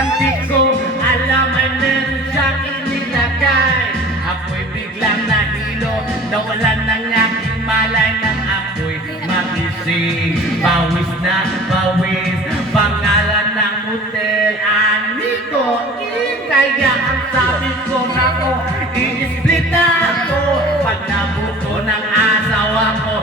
Hindi ko alam ay meron siyang inilagay. Ako'y biglang nahilo, nawalan ng aking malay nang ako'y magising. Pawis na pawis, pangalan ng hotel, Anico Inn. Kaya ang sabi ko ako, i-split na ako. Pag nabuto ng asawa ko,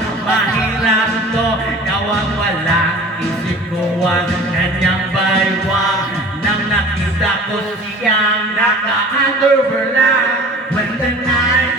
mahirap to. Gawang walang isip ko ang kanyang baywang. Nang nakita ko siyang naka-underwear lang. When the night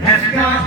has come,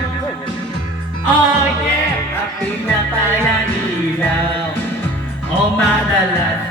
oh yeah, at pinatay ang ilaw. O madalas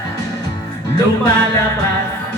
lumalabas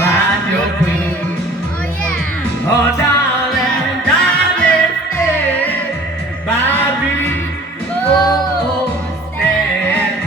banyo queen. Oh yeah. Oh darling, darling, stay, Bobby, oh, stay,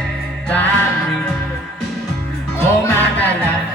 Bobby. O madalas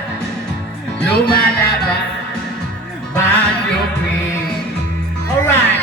lumalabas banyo queen. Alright,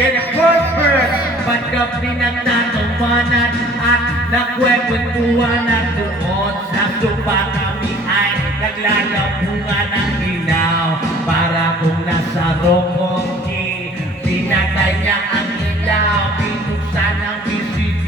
get a first pagka pinagtatawanan at nagkwekwentuhanan doon sa sopa, kami ay naglalabungan ng ilaw. Para kung nasa Romongi, pinatay niya ang ilaw, pinuksan ang VCD.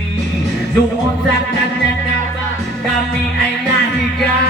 Doon sa kanya kaba, kami ay nahiga.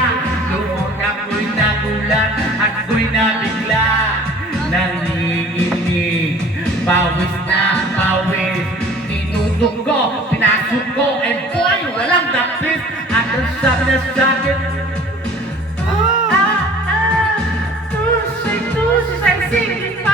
Doon ako'y nagulat at ako'y nabigla. Nanginginig, pawis na pawis, tinutok ko, pinasok ko, and boy, walang tapis. At ang sabi na sa'kin, sige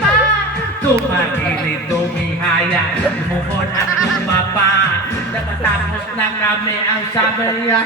pa. Tumagili, tumihaya, lumuhon at lumapa. Nakatapos na kami ang sabi niya,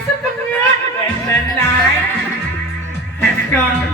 isa pa nga, and the night has come.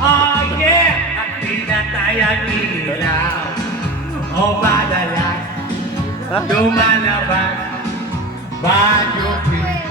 Oh yeah, at pinatay ang ilaw. O madalas lumalabas banyo queen.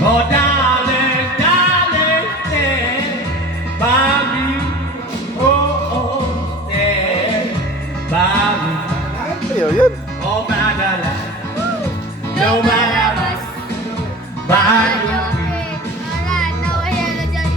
Oh darling, darling, stay, Bobby, oh, stay, Bobby. Ayaw yun. O madalas lumalabas banyo queen. Alright, now ayan na dyan.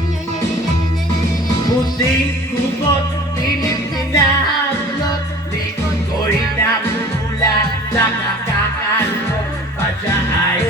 Puting kubot, pilit pinahalot, likod ko'y namumula sa kakakalot. Pa siya ay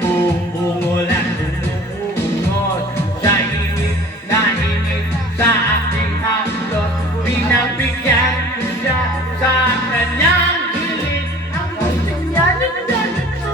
bumubungol at bumubungol sa init na init sa ating hablot. Pinabigyan ko siya sa kanyang hiling. Ang gusto niya ng ganito,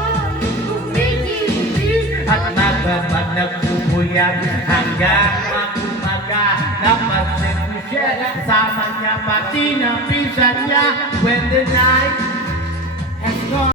kumigilid. At magbabat nagpupuyat hanggang umaga. Napansin ko siya, kasama niya pati ng pinsan niya.